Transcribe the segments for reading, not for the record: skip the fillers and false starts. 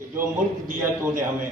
کہ جو ملک دیا تو نے ہمیں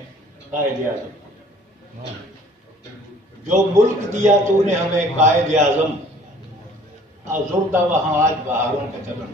قائد اعظم، جو ملک دیا تو نے ہمیں قائد اعظم، آزردہ وہاں آج بہاروں کا چلن۔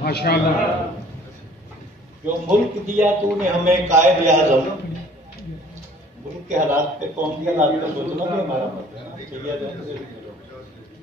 ماشاءاللہ۔ جو ملک دیا تو نے ہمیں قائد اعظم، ملک کے حالات پہ، قوم کے حالات پہ سوچنا بھی ہمارا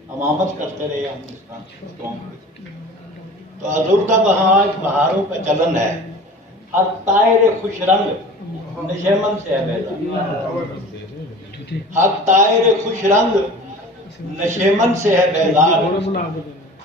امامت کرتے رہے ہندوستان قوم کی۔ تو آزردہ وہاں آج بہاروں کا چلن ہے، ہر طائر خوش رنگ نشیمن سے ہے بیدار، ہر طائر خوش رنگ نشیمن سے ہے بیدار،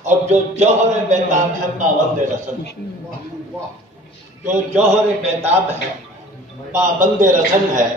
اور جو جوہر بیتاب ہے پابند رسم، جو جوہر بیتاب ہے پابند رسم ہے،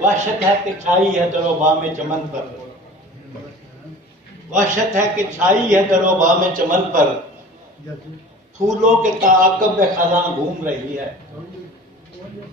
وحشت ہے کہ چھائی ہے در و بام چمن پر، وحشت ہے کہ چھائی ہے در و بام چمن پر، پھولوں کے تعاقب میں خزاں گھوم رہی ہے،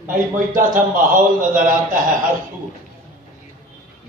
کئی مجدہ سا ماحول نظر آتا ہے ہر سو،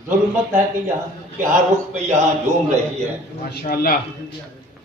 ظلمت ہے کہ یہاں کہ ہر رخ پہ یہاں جھوم رہی ہے۔ ماشاءاللہ۔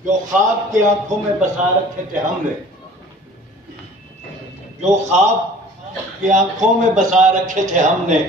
جو خواب کی آنکھوں میں بسا رکھے تھے ہم نے، جو خواب کی آنکھوں میں بسا رکھے تھے ہم نے،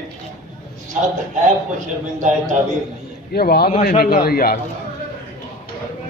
صد حیف و شرمندہ تعبیر نہیں ہے۔ یہ بات نہیں نکل رہی یار۔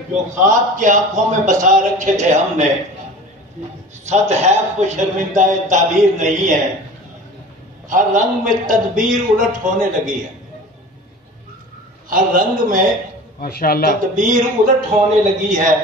جو خواب کی آنکھوں میں بسا رکھے تھے ہم نے، صد حیف و شرمندہ تعبیر نہیں ہے، ہر رنگ میں تدبیر الٹ ہونے لگی ہے، ہر رنگ میں ماشاءاللہ۔ تدبیر الٹ ہونے لگی ہے،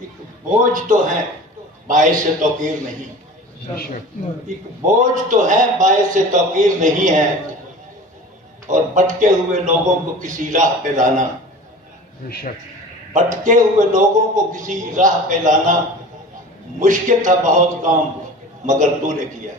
ایک بوجھ تو ہے باعث توقیر نہیں، ایک بوجھ تو ہے باعث توقیر نہیں ہے، اور بھٹکے ہوئے لوگوں کو کسی راہ پہ لانا، بھٹکے ہوئے لوگوں کو کسی راہ پہ لانا مشکل تھا بہت کام، مگر تو نے کیا۔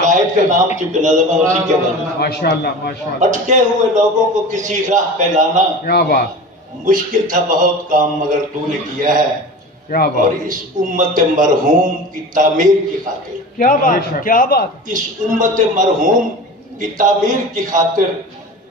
قائد کا نام چونکہ نظم ہے اسی کے نام، ماشاءاللہ ماشاءاللہ۔ بھٹکے ہوئے لوگوں کو کسی راہ پہ لانا کیا بات، مشکل تھا بہت کام، مگر تو نے کیا ہے، کیا اور بات، اس امت مرحوم کی تعمیر کی خاطر، کیا بات، کیا بات، اس امت مرحوم کی تعمیر کی خاطر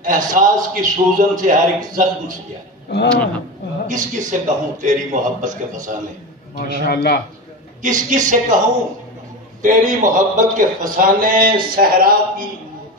احساس کی سوزن سے ہر ایک زخم سیا، کس کس سے کہوں تیری محبت کے فسانے، ماشاءاللہ۔ کس کس سے کہوں تیری محبت کے فسانے، صحرا کی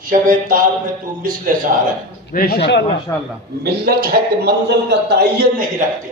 شب تار میں تو مثل سہارا ہے، بے شک ماشاءاللہ۔ ملت ہے کہ منزل کا تعین نہیں رکھتی،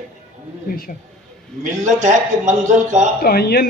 ملت ہے کہ منزل کا تعین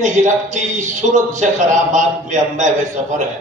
نہیں رکھتی، صورت سے خرابات میں اب محو سفر ہے،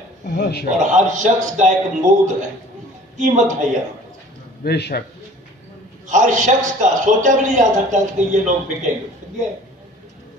اور ہر شخص کا ایک مود ہے، قیمت ہے یہاں، بے شک، ہر شخص کا سوچا بھی نہیں جا سکتا کہ یہ لوگ بکیں گے،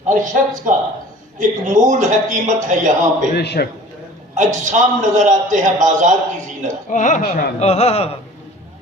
ہر شخص کا ایک مول ہے، قیمت ہے یہاں پہ، بے شک، اجسام نظر آتے ہیں بازار کی زینت،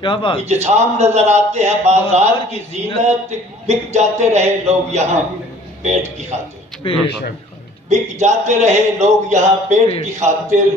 کیا بات، اجسام نظر آتے ہیں بازار کی زینت، بک جاتے رہے لوگ یہاں پیٹ کی خاطر، بے شک، بک جاتے رہے لوگ یہاں پیٹ کی خاطر،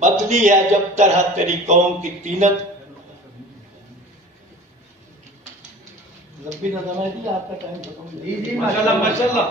بدلی ہے جب طرح تیری قوم کی تینت۔ ربی نظم ہے جی، آپ کا ٹائم ختم۔ ماشاءاللہ ماشاءاللہ۔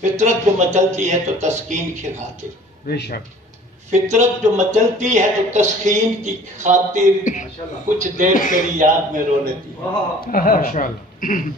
فطرت جو مچلتی ہے تو تسکین کی خاطر، بے شک، فطرت جو مچلتی ہے تو تسکین کی خاطر، کچھ دیر تیری یاد میں رو لیتی ہے، ماشاءاللہ،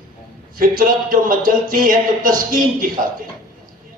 فطرت جو مچلتی ہے تو تسکین کی خاطر،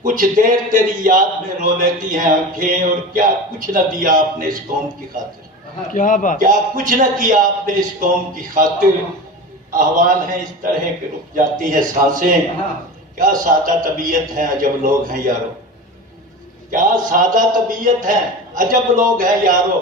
کچھ دیر تیری یاد میں رو لیتی ہیں آنکھیں، اور کیا کچھ نہ دیا آپ نے اس قوم کی خاطر، کیا بات، کیا کچھ نہ کیا آپ نے اس قوم کی خاطر، احوال ہیں اس طرح کہ رک جاتی ہے سانسیں، کیا سادہ طبیعت ہے عجب لوگ ہیں یارو، کیا سادہ طبیعت ہے عجب لوگ ہیں یارو،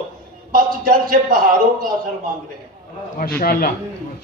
پت جڑ سے بہاروں کا اثر مانگ رہے ہیں، ماشاءاللہ،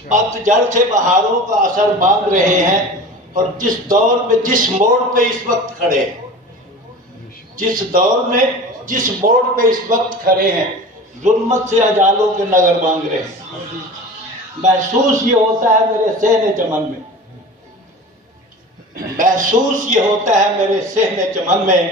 پت جڑ سے بہاروں کا اثر مانگ رہے ہیں، اور جس دور میں جس موڑ پہ اس وقت کھڑے ہیں، جس دور میں جس موڑ پہ اس وقت کھڑے ہیں، ظلمت سے اجالوں کے نگر مانگ رہے ہیں، محسوس یہ ہوتا ہے میرے صحن چمن میں، محسوس یہ ہوتا ہے میرے صحن چمن میں،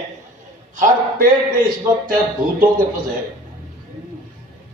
ہر پیڑ پہ اس وقت ہے بھوتوں کے پسیرے،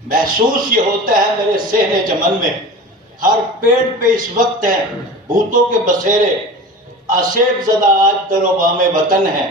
محسوس یہ ہوتا ہے میرے صحن چمن میں، ہر پیڑ پہ اس وقت ہے بھوتوں کے بسیرے، آسیب زدہ آج در و بام وطن ہے،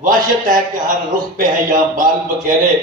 وحشت ہے کہ ہر رخ پہ ہے یا بال بکیرے،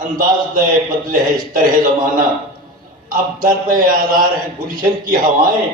انداز دے بدلے ہے اس طرح زمانہ، اب در پہ آزار ہے گلشن کی ہوائیں،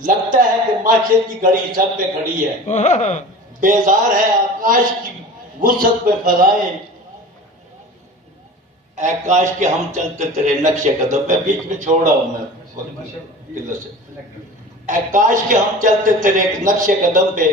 لگتا ہے کہ معاشرے کی گھڑی سب پہ کھڑی ہے، بیزار ہے آکاش کی وسعت پہ فضائیں، اے کاش کہ ہم چلتے تیرے نقش قدم پہ، بیچ میں چھوڑا ہوں میں سے، اے کاش کہ ہم چلتے تیرے نقش قدم پہ،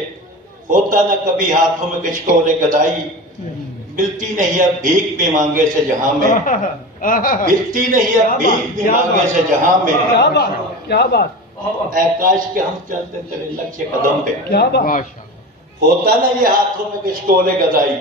ہوتا نہ کبھی ہاتھوں میں کشکول گدائی، ملتی نہیں اب بھیک بھی مانگے سے جہاں میں، ملتی نہیں اب بھیک بھی مانگے سے جہاں میں، کیا بات، اے کاش کہ ہم چلتے تیرے نقش قدم پہ، کیا بات، ماشاء ہوتا نہ یہ ہاتھوں میں کشکول گدائی،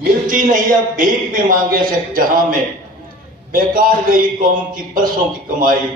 ملتی نہیں اب بھیک بھی مانگے سے جہاں میں، بیکار گئی قوم کی برسوں کی کمائی،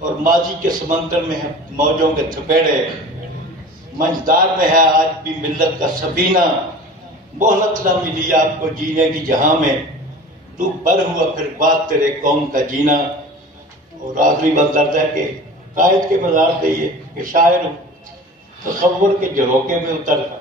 اور ماضی کے سمندر میں ہے موجوں کے تھپیڑے، منجدار میں ہے آج بھی ملت کا سفینہ، مہلت نہ ملی آپ کو جینے کی جہاں میں، تو بر ہوا پھر بات تیرے قوم کا جینا۔ اور آخری بندرد ہے کہ قائد کے مزار پہ یہ کہ شاعر ہوں تصور کے جھروکے میں اتر کر،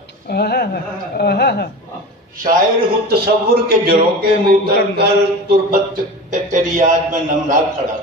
شاعر ہوں تصور کے جھروکے میں اتر کر، تربت پہ تیری یاد میں نمناک کھڑا،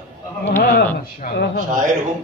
شاعر ہوں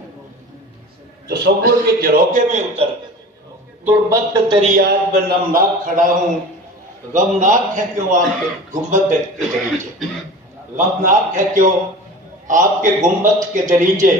تصور کے جھروکے میں اتر کر، تربت پہ تیری یاد میں نمناک کھڑا ہوں، غمناک ہے کیوں آپ کے گنبد کے دریچے، غمناک ہے کیوں آپ کے گنبد کے دریچے،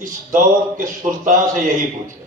اس دور کے سلطان سے یہی پوچھے،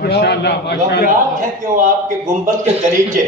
غمناک ہے کیوں آپ کے گنبد کے دریچے،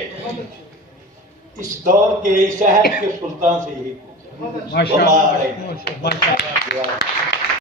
اس دور کے شہر کے سلطان سے یہی پوچھے۔ ماشاء اللہ۔